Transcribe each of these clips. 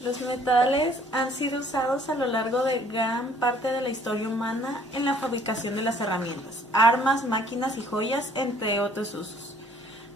Los metales han sido usados a lo largo de gran parte de la historia humana en la fabricación de las herramientas, armas, máquinas y joyas, entre otros usos.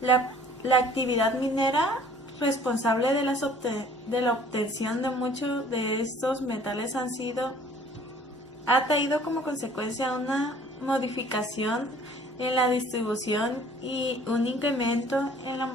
La actividad minera responsable de la obtención de muchos de estos metales ha traído como consecuencia una modificación en la distribución y un incremento en la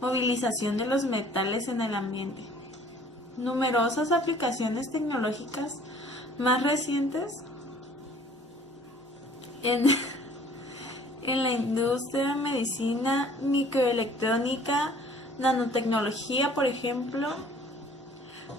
movilización de los metales en el ambiente. Numerosas aplicaciones tecnológicas más recientes en, en la industria, medicina, microelectrónica, nanotecnología, por ejemplo,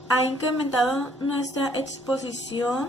ha incrementado nuestra exposición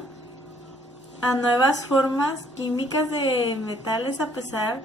a nuevas formas químicas de metales a pesar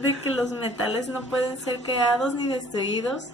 de que los metales no pueden ser creados ni destruidos.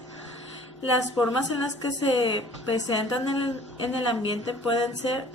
Las formas en las que se presentan en el ambiente pueden ser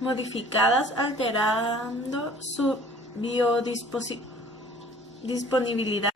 modificadas alterando su biodisponibilidad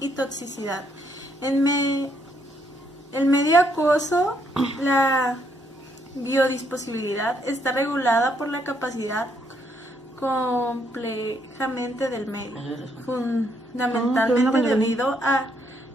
y toxicidad. El medio acuoso, la biodisponibilidad está regulada por la capacidad complejamente del medio, fundamentalmente debido a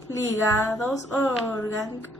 ligandos orgánicos,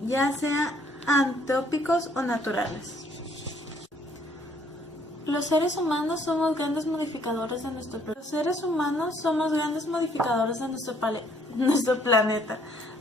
ya sean antrópicos o naturales. Los seres humanos somos grandes modificadores de nuestro planeta.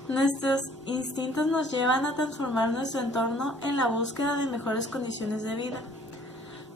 Nuestros instintos nos llevan a transformar nuestro entorno en la búsqueda de mejores condiciones de vida.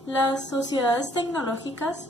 Las sociedades tecnológicas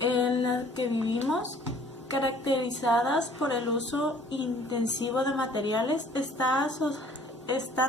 en las que vivimos, caracterizadas por el uso intensivo de materiales, están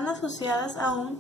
asociadas a un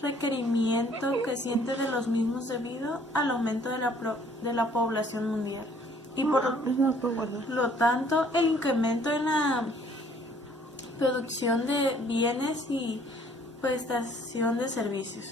requerimiento creciente de los mismos debido al aumento de la población mundial y por lo tanto el incremento en la producción de bienes y prestación de servicios.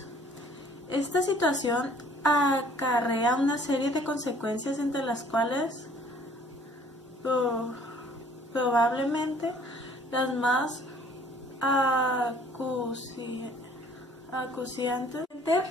Esta situación acarrea una serie de consecuencias, entre las cuales probablemente las más acuciantes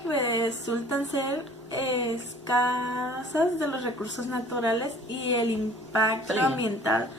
resultan ser escasas de los recursos naturales y el impacto ambiental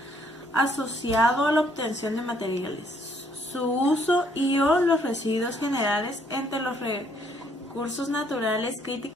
asociado a la obtención de materiales, su uso o los residuos generales entre los recursos naturales críticos.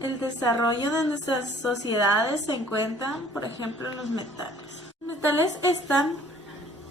El desarrollo de nuestras sociedades se encuentra, por ejemplo, en los metales. Los metales están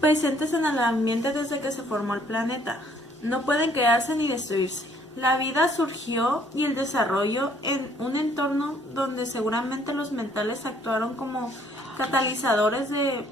presentes en el ambiente desde que se formó el planeta. No pueden crearse ni destruirse. La vida surgió y el desarrollo en un entorno donde seguramente los metales actuaron como catalizadores de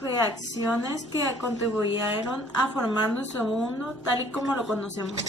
reacciones que contribuyeron a formar nuestro mundo tal y como lo conocemos.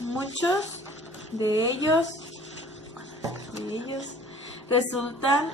Muchos de ellos resultan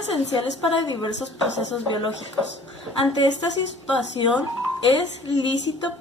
esenciales para diversos procesos biológicos. Ante esta situación, es lícito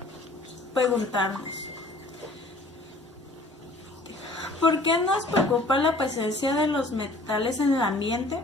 preguntarnos: ¿por qué nos preocupa la presencia de los metales en el ambiente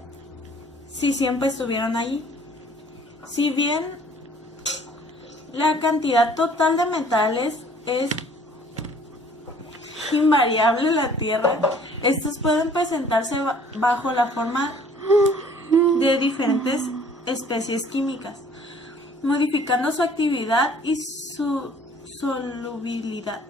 si siempre estuvieron allí? Si bien la cantidad total de metales es invariable en la Tierra, estos pueden presentarse bajo la forma de diferentes especies químicas, modificando su actividad y su solubilidad,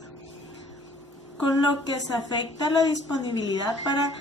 con lo que se afecta la disponibilidad para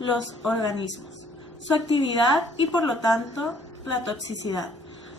los organismos, su actividad y por lo tanto la toxicidad.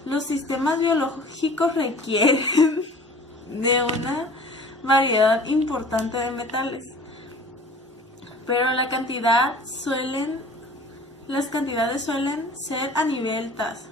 Los sistemas biológicos requieren de una variedad importante de metales, pero las cantidades suelen ser a nivel tasa,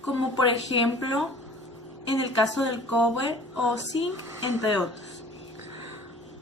como por ejemplo en el caso del cobre o zinc, entre otros.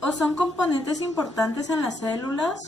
O son componentes importantes en las células,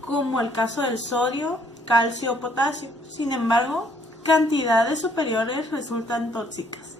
como el caso del sodio, calcio o potasio. Sin embargo, cantidades superiores resultan tóxicas.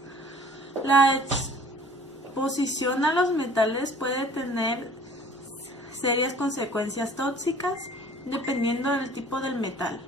La exposición a los metales puede tener serias consecuencias tóxicas dependiendo del tipo del metal.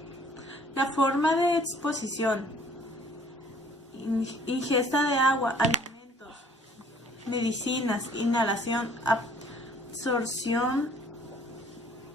La forma de exposición, ingesta de agua, alimentos, medicinas, inhalación, absorción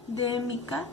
dérmica.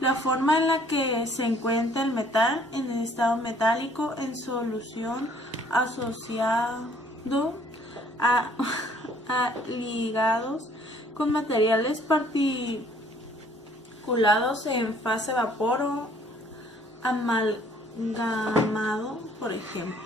La forma en la que se encuentra el metal en el estado metálico en solución asociado a ligados con materiales particulados en fase vapor o amalgamado, por ejemplo.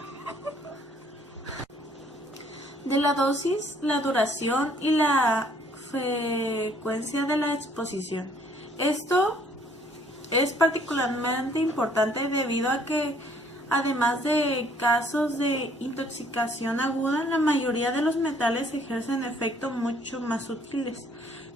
De la dosis, la duración y la frecuencia de la exposición. Esto es particularmente importante debido a que, además de casos de intoxicación aguda, la mayoría de los metales ejercen efectos mucho más sutiles,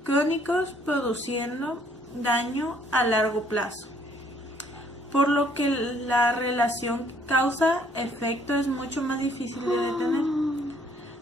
crónicos, produciendo daño a largo plazo. Por lo que la relación causa-efecto es mucho más difícil de detener.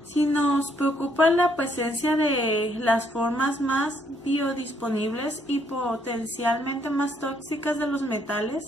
Si nos preocupa la presencia de las formas más biodisponibles y potencialmente más tóxicas de los metales,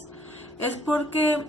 es porque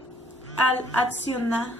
al accionar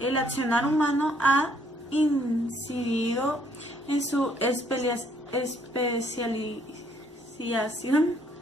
el accionar humano ha incidido en su especialización.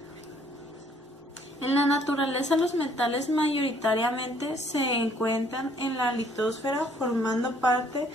En la naturaleza, los metales mayoritariamente se encuentran en la litosfera formando parte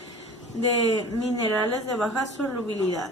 de minerales de baja solubilidad.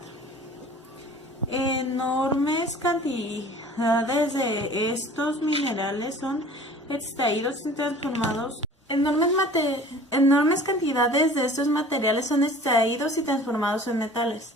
Enormes cantidades de estos minerales son extraídos y transformados. Enormes cantidades de estos materiales son extraídos y transformados en metales,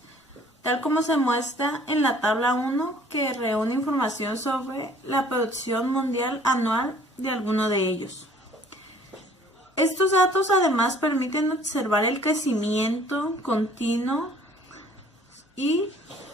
tal como se muestra en la tabla 1, que reúne información sobre la producción mundial anual de alguno de ellos. Estos datos además permiten observar el crecimiento continuo y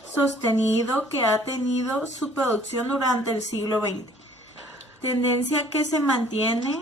sostenido que ha tenido su producción durante el siglo XX, tendencia que se mantiene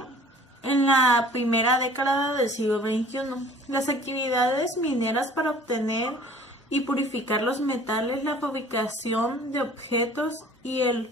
en la primera década del siglo XXI. Las actividades mineras para obtener y purificar los metales, la fabricación de objetos y el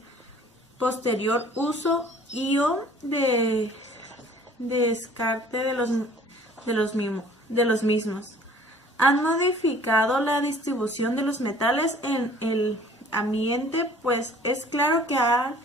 posterior uso de descarte de los mismos han modificado la distribución de los metales en el ambiente, pues es claro que a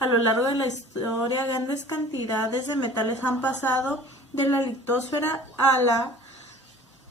lo largo de la historia grandes cantidades de metales han pasado de la litosfera a la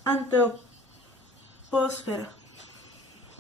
antropósfera.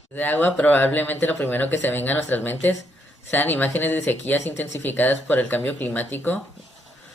De agua, probablemente lo primero que se venga a nuestras mentes sean imágenes de sequías intensificadas por el cambio climático.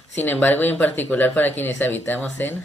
Sin embargo, y en particular para quienes habitamos en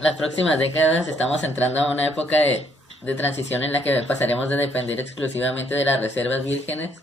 las próximas décadas, estamos entrando a una época de transición en la que pasaremos de depender exclusivamente de las reservas vírgenes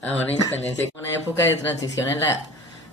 a una independencia. Una época de transición en la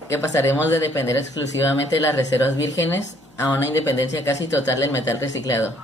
que pasaremos de depender exclusivamente de las reservas vírgenes a una independencia casi total del metal reciclado.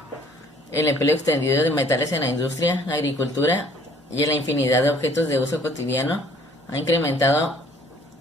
El empleo extendido de metales en la industria, la agricultura y en la infinidad de objetos de uso cotidiano ha incrementado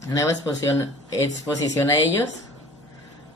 nueva exposición a ellos.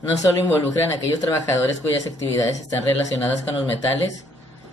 No solo involucran a aquellos trabajadores cuyas actividades están relacionadas con los metales,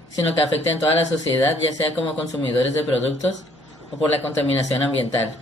sino que afectan a toda la sociedad, ya sea como consumidores de productos o por la contaminación ambiental.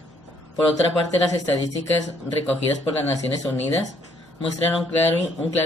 Por otra parte, las estadísticas recogidas por las Naciones Unidas muestran un claro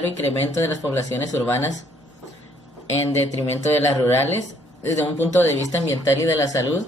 incremento de las poblaciones urbanas en detrimento de las rurales. Desde un punto de vista ambiental y de la salud,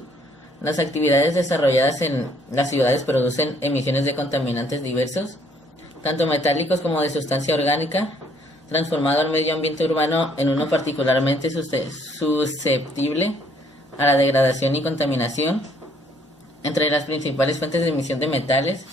las actividades desarrolladas en las ciudades producen emisiones de contaminantes diversos, tanto metálicos como de sustancia orgánica, transformado al medio ambiente urbano en uno particularmente susceptible a la degradación y contaminación. Entre las principales fuentes de emisión de metales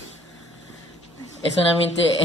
es un ambiente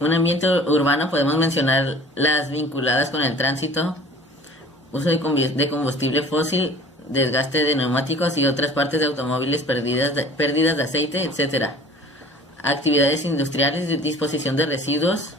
urbano. Podemos mencionar las vinculadas con el tránsito, uso de combustible fósil, desgaste de neumáticos y otras partes de automóviles, pérdidas de aceite, etc. Actividades industriales, disposición de residuos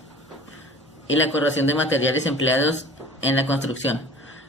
y la corrosión de materiales empleados en la construcción.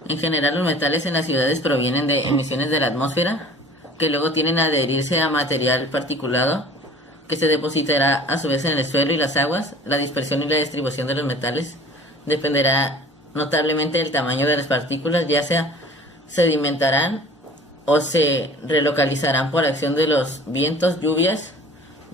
En general, los metales en las ciudades provienen de emisiones de la atmósfera, que luego tienden a adherirse a material particulado, que se depositará a su vez en el suelo y las aguas. La dispersión y la distribución de los metales dependerá notablemente del tamaño de las partículas, ya sea sedimentarán o se relocalizarán por acción de los vientos, lluvias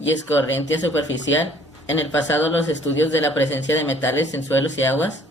y escorrentía superficial. En el pasado, los estudios de la presencia de metales en suelos y aguas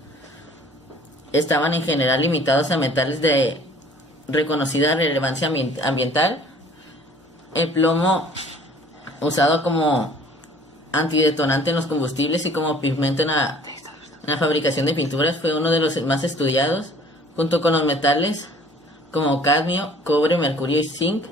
estaban en general limitados a metales de reconocida relevancia ambiental. El plomo, usado como antidetonante en los combustibles y como pigmento en la fabricación de pinturas, fue uno de los más estudiados, junto con los metales como cadmio, cobre, mercurio y zinc.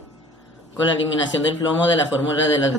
Con la eliminación del plomo de la fórmula de las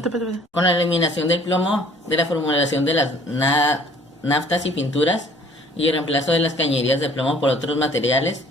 con la eliminación del plomo de la formulación de las naftas y pinturas y el reemplazo de las cañerías de plomo por otros materiales,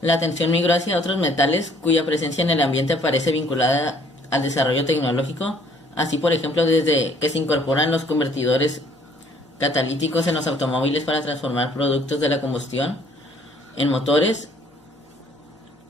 la atención migró hacia otros metales cuya presencia en el ambiente parece vinculada al desarrollo tecnológico. Así, por ejemplo, desde que se incorporan los convertidores catalíticos en los automóviles para transformar productos de la combustión en motores.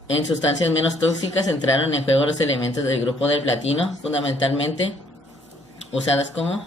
En sustancias menos tóxicas entraron en juego los elementos del grupo del platino, fundamentalmente usadas como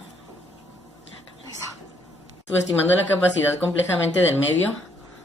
subestimando la capacidad complejamente del medio.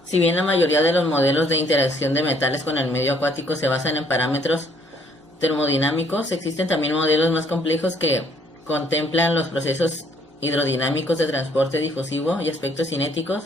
Si bien la mayoría de los modelos de interacción de metales con el medio acuático se basan en parámetros termodinámicos, existen también modelos más complejos que contemplan los procesos hidrodinámicos de transporte difusivo y aspectos cinéticos,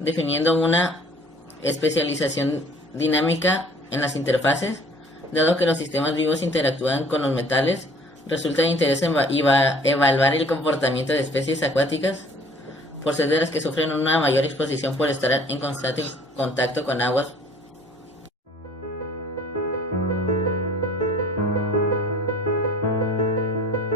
definiendo una especialización dinámica en las interfaces. Dado que los sistemas vivos interactúan con los metales, resulta de interés evaluar el comportamiento de especies acuáticas, por ser de las que sufren una mayor exposición por estar en constante contacto con aguas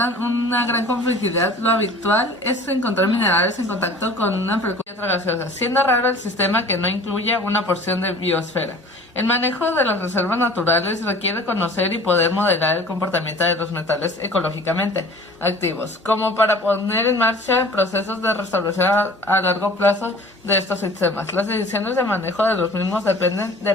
presentan una gran complejidad, lo habitual es encontrar minerales en contacto con una frecuencia gaseosa, siendo raro el sistema que no incluya una porción de biosfera. El manejo de las reservas naturales requiere conocer y poder modelar el comportamiento de los metales ecológicamente activos, como para poner en marcha procesos de restauración a largo plazo de estos sistemas. Las decisiones de manejo de los mismos dependen de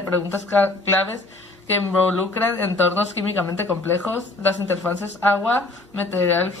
preguntas claves que involucran entornos químicamente complejos, las interfaces agua, material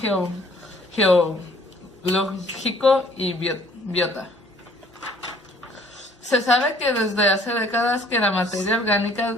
geológico y biota. Se sabe que desde hace décadas que la materia orgánica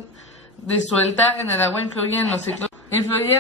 disuelta en el agua influye en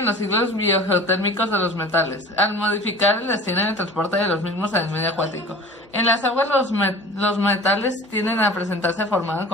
los ciclos biogeotérmicos de los metales, al modificar el destino y el transporte de los mismos en el medio acuático. En las aguas los metales tienden a presentarse formados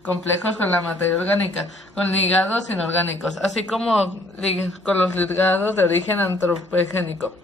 complejos con la materia orgánica, con ligados inorgánicos, así como con los ligados de origen antropogénico.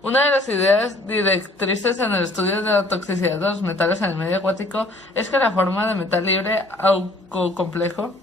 Una de las ideas directrices en el estudio de la toxicidad de los metales en el medio acuático es que la forma de metal libre autocomplejo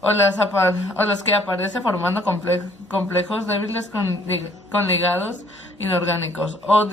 o las que aparece formando complejos débiles con ligados inorgánicos o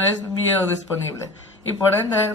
es biodisponible y por ende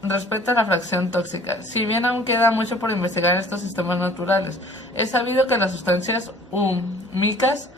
respecto a la fracción tóxica. Si bien aún queda mucho por investigar en estos sistemas naturales, es sabido que las sustancias húmicas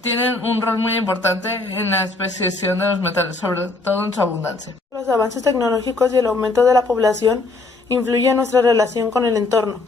tienen un rol muy importante en la especiación de los metales, sobre todo en su abundancia. Los avances tecnológicos y el aumento de la población influyen en nuestra relación con el entorno.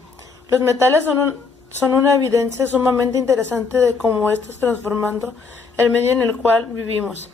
Los metales son una evidencia sumamente interesante de cómo estos transformando el medio en el cual vivimos.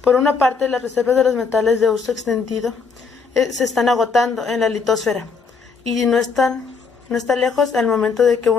Por una parte, las reservas de los metales de uso extendido se están agotando en la litosfera y no está lejos el momento de que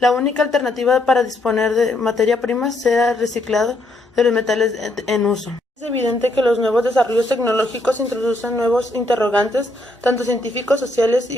la única alternativa para disponer de materia prima sea el reciclado de los metales en uso. Es evidente que los nuevos desarrollos tecnológicos introducen nuevos interrogantes, tanto científicos, sociales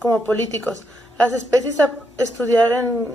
como políticos. Las especies a estudiar en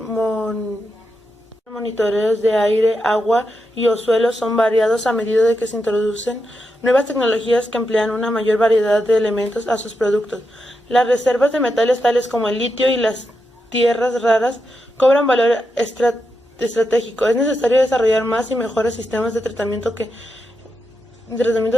monitoreos de aire, agua y o suelos son variados a medida de que se introducen nuevas tecnologías que emplean una mayor variedad de elementos a sus productos. Las reservas de metales tales como el litio y las tierras raras cobran valor estratégico. Es necesario desarrollar más y mejores sistemas de tratamiento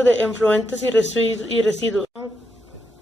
de efluentes y residuos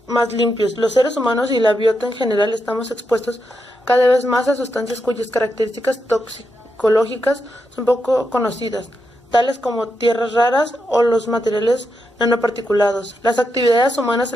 más limpios. Los seres humanos y la biota en general estamos expuestos cada vez más a sustancias cuyas características toxicológicas son poco conocidas, tales como tierras raras o los materiales nanoparticulados. Las actividades humanas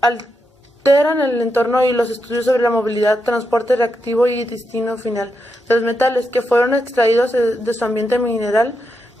alternan el entorno y los estudios sobre la movilidad, transporte reactivo y destino final de los metales que fueron extraídos de su ambiente mineral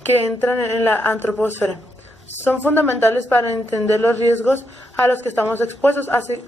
que entran en la antropósfera. Son fundamentales para entender los riesgos a los que estamos expuestos. Hace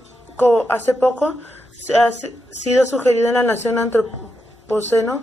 poco ha sido sugerida en la Nación Antropoceno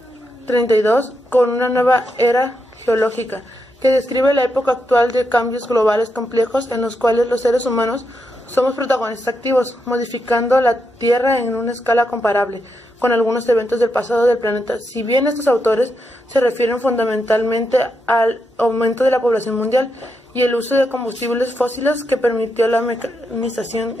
32 con una nueva era geológica que describe la época actual de cambios globales complejos en los cuales los seres humanos somos protagonistas activos, modificando la Tierra en una escala comparable con algunos eventos del pasado del planeta. Si bien estos autores se refieren fundamentalmente al aumento de la población mundial y el uso de combustibles fósiles que permitió la mecanización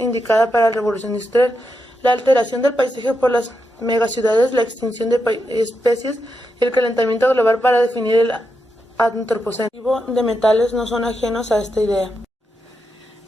indicada para la revolución industrial, la alteración del paisaje por las megaciudades, la extinción de especies y el calentamiento global para definir el antropoceno de metales no son ajenos a esta idea.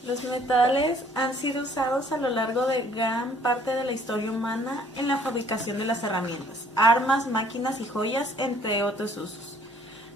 Los metales han sido usados a lo largo de gran parte de la historia humana en la fabricación de las herramientas, armas, máquinas y joyas, entre otros usos.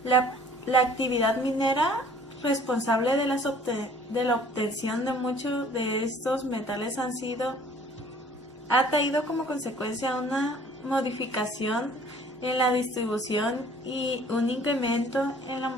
La actividad minera responsable de la obtención de muchos de estos metales ha traído como consecuencia una modificación en la distribución y un incremento en la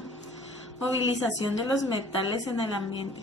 movilización de los metales en el ambiente.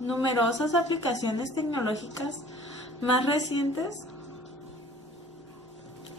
Numerosas aplicaciones tecnológicas más recientes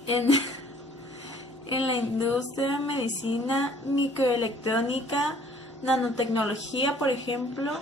en la industria, medicina, microelectrónica, nanotecnología, por ejemplo,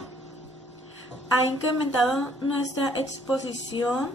ha incrementado nuestra exposición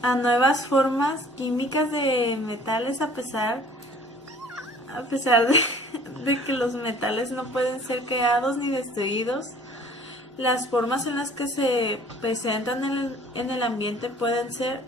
a nuevas formas químicas de metales a pesar de que los metales no pueden ser creados ni destruidos. Las formas en las que se presentan en el ambiente pueden ser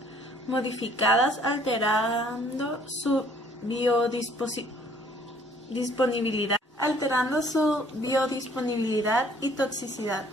modificadas alterando su biodisponibilidad, alterando su biodisponibilidad y toxicidad.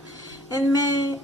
El medio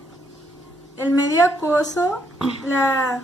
acuoso, la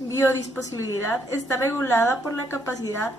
biodisponibilidad está regulada por la capacidad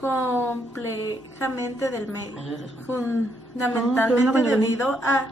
complejamente del medio, fundamentalmente debido a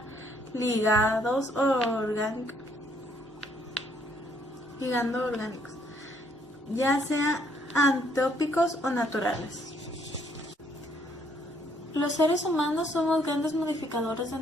ligandos orgánicos, ya sea antópicos o naturales. Los seres humanos somos grandes modificadores de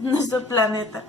nuestro planeta.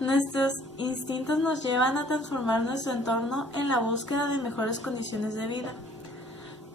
Nuestros instintos nos llevan a transformar nuestro entorno en la búsqueda de mejores condiciones de vida.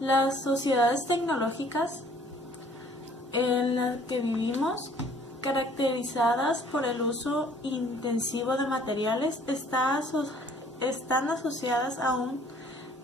Las sociedades tecnológicas en las que vivimos, caracterizadas por el uso intensivo de materiales, están asociadas a un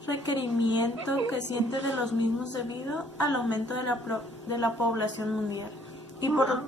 requerimiento creciente de los mismos debido al aumento de la población mundial y por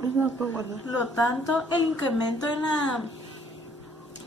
lo tanto el incremento en la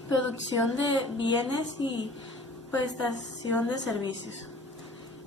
producción de bienes y prestación de servicios.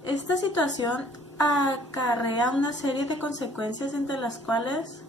Esta situación acarrea una serie de consecuencias, entre las cuales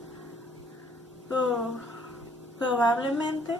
probablemente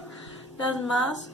las más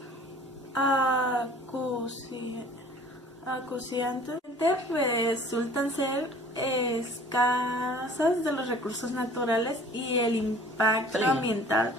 acuciantes resultan ser escasas de los recursos naturales y el impacto ambiental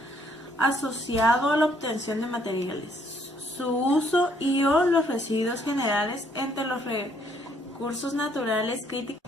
asociado a la obtención de materiales, su uso y o los residuos generales entre los recursos naturales críticos.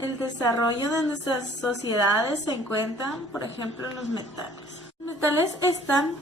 El desarrollo de nuestras sociedades se encuentran, por ejemplo, en los metales. Los metales están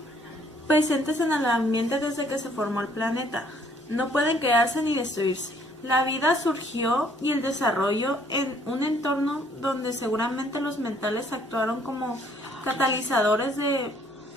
presentes en el ambiente desde que se formó el planeta. No pueden crearse ni destruirse. La vida surgió y el desarrollo en un entorno donde seguramente los metales actuaron como catalizadores de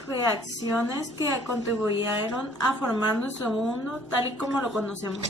reacciones que contribuyeron a formar nuestro mundo tal y como lo conocemos.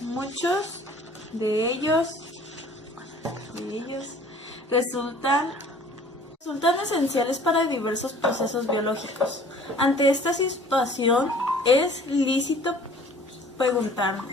Muchos de ellos resultan esenciales para diversos procesos biológicos. Ante esta situación, es lícito preguntarnos: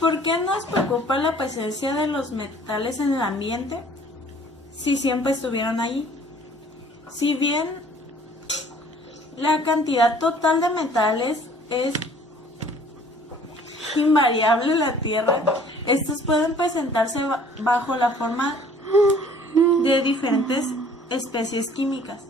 ¿por qué nos preocupa la presencia de los metales en el ambiente si siempre estuvieron allí? Si bien la cantidad total de metales es invariable en la Tierra, estos pueden presentarse bajo la forma de diferentes especies químicas,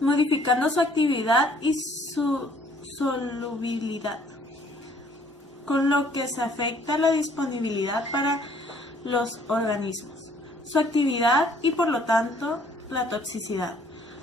modificando su actividad y su solubilidad, con lo que se afecta la disponibilidad para los organismos, su actividad y por lo tanto la toxicidad.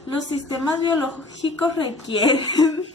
Los sistemas biológicos requieren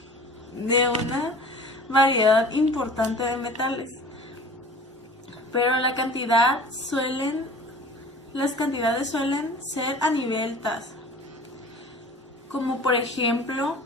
de una variedad importante de metales, pero las cantidades suelen ser a nivel tasa, como por ejemplo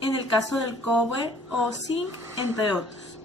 en el caso del cobre o zinc, entre otros.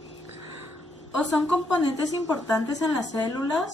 O son componentes importantes en las células,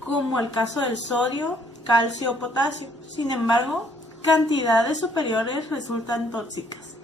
como el caso del sodio, calcio o potasio. Sin embargo, cantidades superiores resultan tóxicas.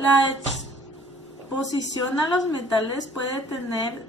La exposición a los metales puede tener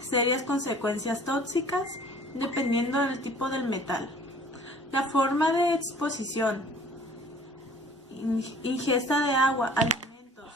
serias consecuencias tóxicas dependiendo del tipo del metal. La forma de exposición: ingesta de agua, alimentos,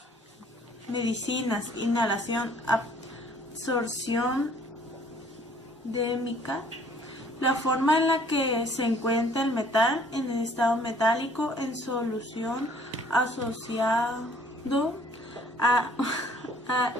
medicinas, inhalación, absorción térmica. La forma en la que se encuentra el metal en el estado metálico en solución asociado a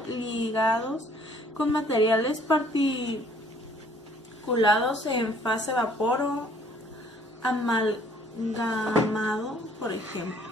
ligados con materiales particulados en fase vapor o amalgamado, por ejemplo.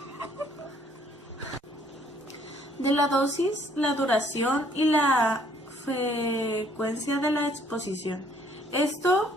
De la dosis, la duración y la frecuencia de la exposición. Esto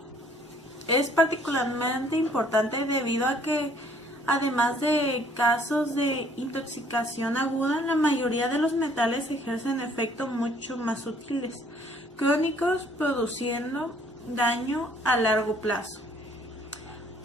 es particularmente importante debido a que, además de casos de intoxicación aguda, la mayoría de los metales ejercen efectos mucho más sutiles, crónicos, produciendo daño a largo plazo.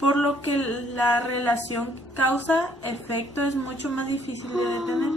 por lo que la relación causa-efecto es mucho más difícil de detener.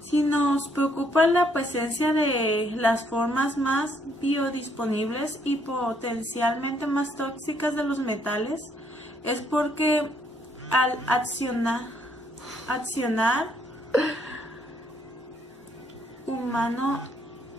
Si nos preocupa la presencia de las formas más biodisponibles y potencialmente más tóxicas de los metales, es porque al accionar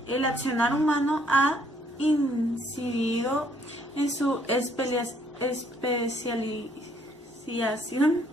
el accionar humano ha incidido en su especialización.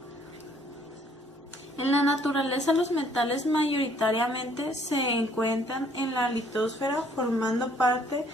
En la naturaleza, los metales mayoritariamente se encuentran en la litosfera, formando parte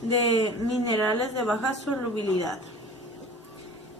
de minerales de baja solubilidad.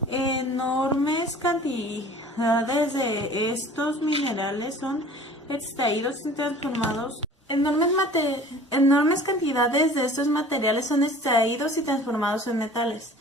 Enormes cantidades de estos minerales son extraídos y transformados. Enormes cantidades de estos materiales son extraídos y transformados en metales,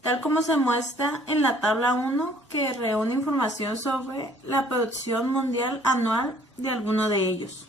tal como se muestra en la tabla 1, que reúne información sobre la producción mundial anual de alguno de ellos.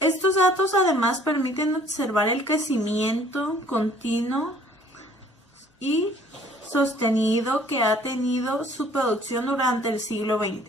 Estos datos además permiten observar el crecimiento continuo y sostenido que ha tenido su producción durante el siglo XX,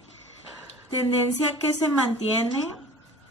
tendencia que se mantiene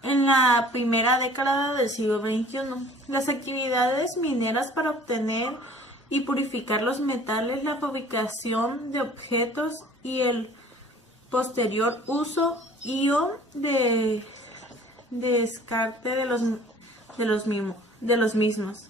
en la primera década del siglo XXI. Las actividades mineras para obtener y purificar los metales, la fabricación de objetos y el posterior uso de descarte de los mismos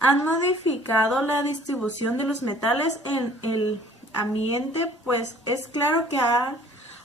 han modificado la distribución de los metales en el ambiente, pues es claro que a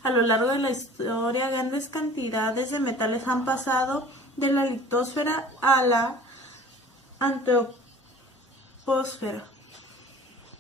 lo largo de la historia grandes cantidades de metales han pasado de la litosfera a la antropósfera.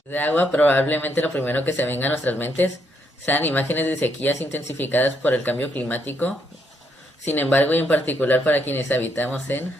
De agua, probablemente lo primero que se venga a nuestras mentes sean imágenes de sequías intensificadas por el cambio climático. Sin embargo, y en particular para quienes habitamos en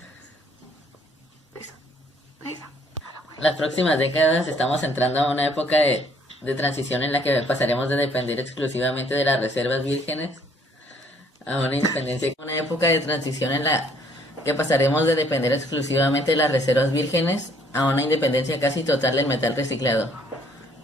las próximas décadas, estamos entrando a una época de transición en la que pasaremos de depender exclusivamente de las reservas vírgenes a una independencia. Una época de transición en la que pasaremos de depender exclusivamente de las reservas vírgenes a una independencia casi total del metal reciclado.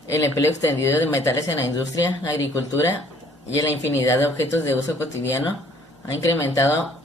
El empleo extendido de metales en la industria, la agricultura y en la infinidad de objetos de uso cotidiano ha incrementado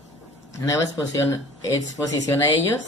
nueva exposición a ellos.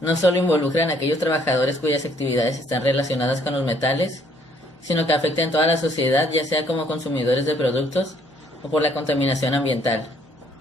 No solo involucran a aquellos trabajadores cuyas actividades están relacionadas con los metales, sino que afectan a toda la sociedad, ya sea como consumidores de productos o por la contaminación ambiental.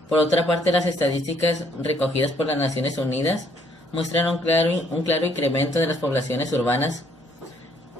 Por otra parte, las estadísticas recogidas por las Naciones Unidas muestran un claro incremento de las poblaciones urbanas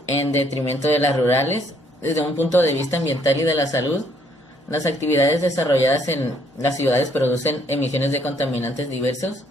en detrimento de las rurales. Desde un punto de vista ambiental y de la salud, las actividades desarrolladas en las ciudades producen emisiones de contaminantes diversos,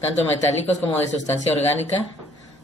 tanto metálicos como de sustancia orgánica,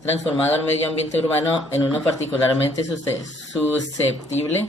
transformado al medio ambiente urbano en uno particularmente susceptible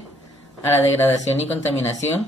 a la degradación y contaminación.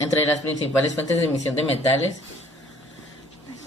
Entre las principales fuentes de emisión de metales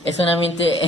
es un ambiente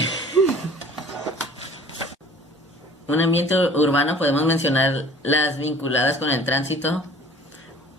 urbano. Podemos mencionar las vinculadas con el tránsito,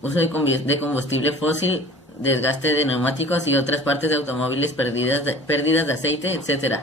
uso de combustible fósil, desgaste de neumáticos y otras partes de automóviles, pérdidas de aceite, etc.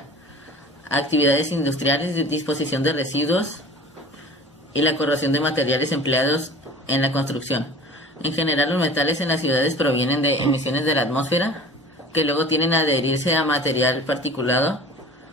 Actividades industriales, disposición de residuos y la corrosión de materiales empleados en la construcción. En general, los metales en las ciudades provienen de emisiones de la atmósfera, que luego tienden a adherirse a material particulado,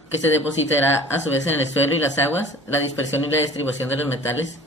que se depositará a su vez en el suelo y las aguas. La dispersión y la distribución de los metales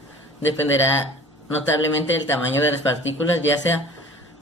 dependerá notablemente del tamaño de las partículas, ya sea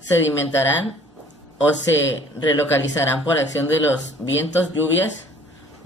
sedimentarán o se relocalizarán por acción de los vientos, lluvias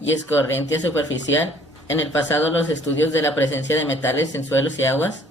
y escorrentía superficial. En el pasado, los estudios de la presencia de metales en suelos y aguas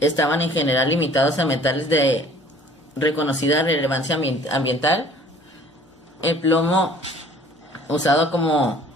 estaban en general limitados a metales de reconocida relevancia ambiental. El plomo, usado como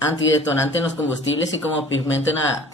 antidetonante en los combustibles y como pigmento en la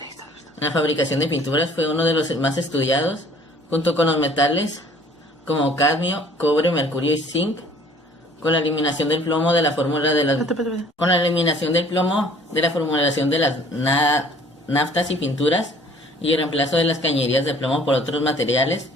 fabricación de pinturas, fue uno de los más estudiados, junto con los metales como cadmio, cobre, mercurio y zinc. Con la eliminación del plomo de la fórmula de las formulación de las naftas y pinturas y el reemplazo de las cañerías de plomo por otros materiales,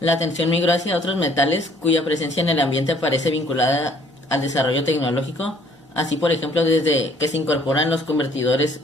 la atención migró hacia otros metales cuya presencia en el ambiente aparece vinculada al desarrollo tecnológico. Así, por ejemplo, desde que se incorporan los convertidores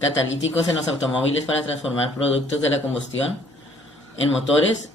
catalíticos en los automóviles para transformar productos de la combustión en motores.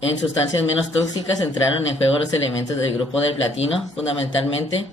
En sustancias menos tóxicas entraron en juego los elementos del grupo del platino, fundamentalmente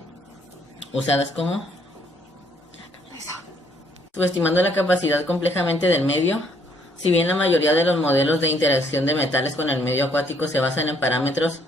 usadas como subestimando la capacidad complejamente del medio. Si bien la mayoría de los modelos de interacción de metales con el medio acuático se basan en parámetros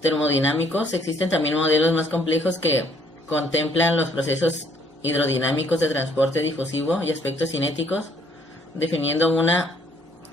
termodinámicos, existen también modelos más complejos que contemplan los procesos hidrodinámicos de transporte difusivo y aspectos cinéticos, definiendo una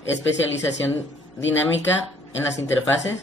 especialización dinámica en las interfaces.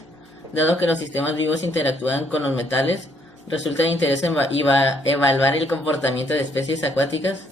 Dado que los sistemas vivos interactúan con los metales, resulta de interés evaluar el comportamiento de especies acuáticas,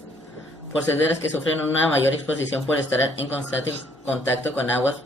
por ser de las que sufren una mayor exposición por estar en constante contacto con aguas.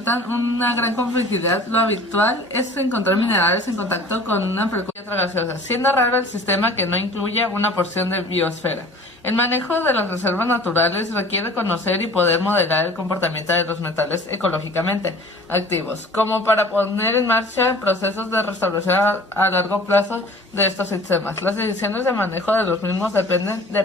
presentan una gran complejidad, lo habitual es encontrar minerales en contacto con una frecuencia y otra gaseosa, siendo raro el sistema que no incluya una porción de biosfera. El manejo de las reservas naturales requiere conocer y poder modelar el comportamiento de los metales ecológicamente activos, como para poner en marcha procesos de restauración a largo plazo de estos sistemas. Las decisiones de manejo de los mismos dependen de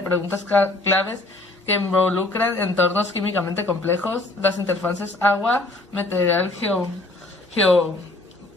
preguntas claves que involucran entornos químicamente complejos, las interfaces agua, material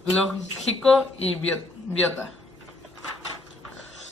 geológico y biota.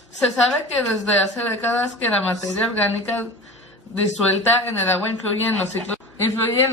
Se sabe que desde hace décadas que la materia orgánica disuelta en el agua influye en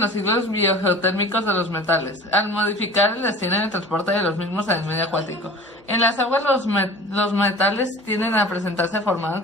los ciclos biogeotérmicos de los metales, al modificar el destino y el transporte de los mismos en el medio acuático. En las aguas los metales tienden a presentarse formados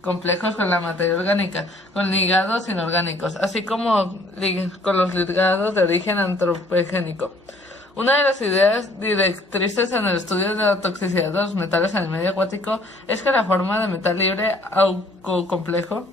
complejos con la materia orgánica, con ligados inorgánicos, así como con los ligados de origen antropogénico. Una de las ideas directrices en el estudio de la toxicidad de los metales en el medio acuático es que la forma de metal libre autocomplejo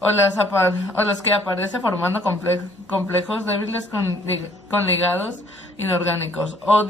o las que aparece formando complejos débiles con ligados inorgánicos o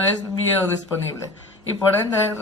es biodisponible y por ende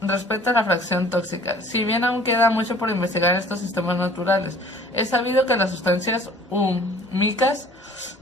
respecto a la fracción tóxica. Si bien aún queda mucho por investigar en estos sistemas naturales, es sabido que las sustancias húmicas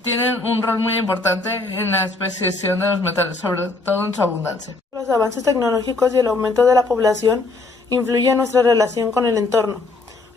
tienen un rol muy importante en la especiación de los metales, sobre todo en su abundancia. Los avances tecnológicos y el aumento de la población influyen en nuestra relación con el entorno.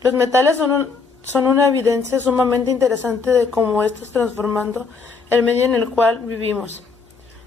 Los metales son una evidencia sumamente interesante de cómo estos transformando el medio en el cual vivimos.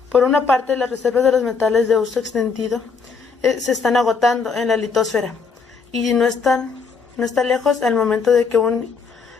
Por una parte, las reservas de los metales de uso extendido se están agotando en la litosfera y no está lejos el momento de que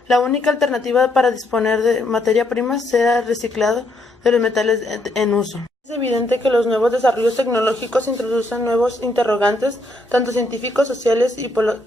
la única alternativa para disponer de materia prima sea el reciclado de los metales en uso. Es evidente que los nuevos desarrollos tecnológicos introducen nuevos interrogantes, tanto científicos, sociales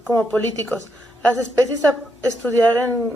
como políticos. Las especies a estudiar en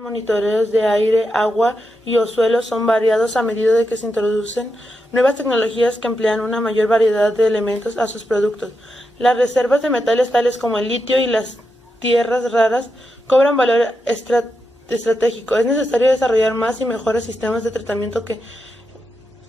monitoreos de aire, agua y o suelos son variados a medida de que se introducen nuevas tecnologías que emplean una mayor variedad de elementos a sus productos. Las reservas de metales tales como el litio y las tierras raras cobran valor estratégico. Es necesario desarrollar más y mejores sistemas de tratamiento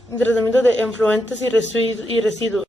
de efluentes y residuos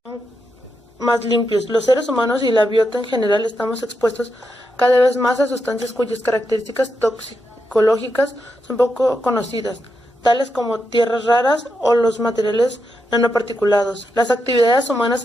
más limpios. Los seres humanos y la biota en general estamos expuestos cada vez más a sustancias cuyas características toxicológicas son poco conocidas, tales como tierras raras o los materiales nanoparticulados. Las actividades humanas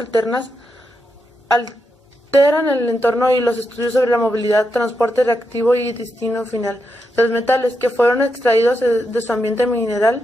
alternan el entorno y los estudios sobre la movilidad, transporte reactivo y destino final de los metales que fueron extraídos de su ambiente mineral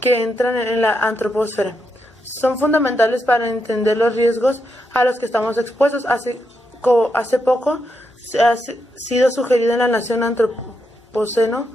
que entran en la antropósfera. Son fundamentales para entender los riesgos a los que estamos expuestos. Hace poco se ha sido sugerida en la Nación Antropoceno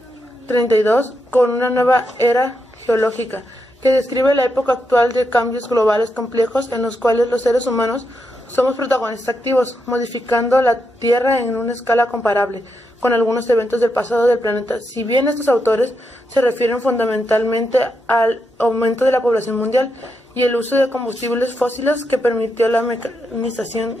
32 con una nueva era geológica que describe la época actual de cambios globales complejos en los cuales los seres humanos somos protagonistas activos, modificando la Tierra en una escala comparable con algunos eventos del pasado del planeta. Si bien estos autores se refieren fundamentalmente al aumento de la población mundial y el uso de combustibles fósiles que permitió la mecanización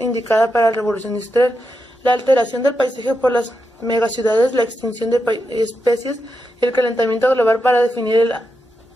indicada para la revolución industrial, la alteración del paisaje por las megaciudades, la extinción de especies y el calentamiento global para definir el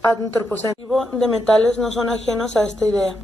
antropoceno de metales no son ajenos a esta idea.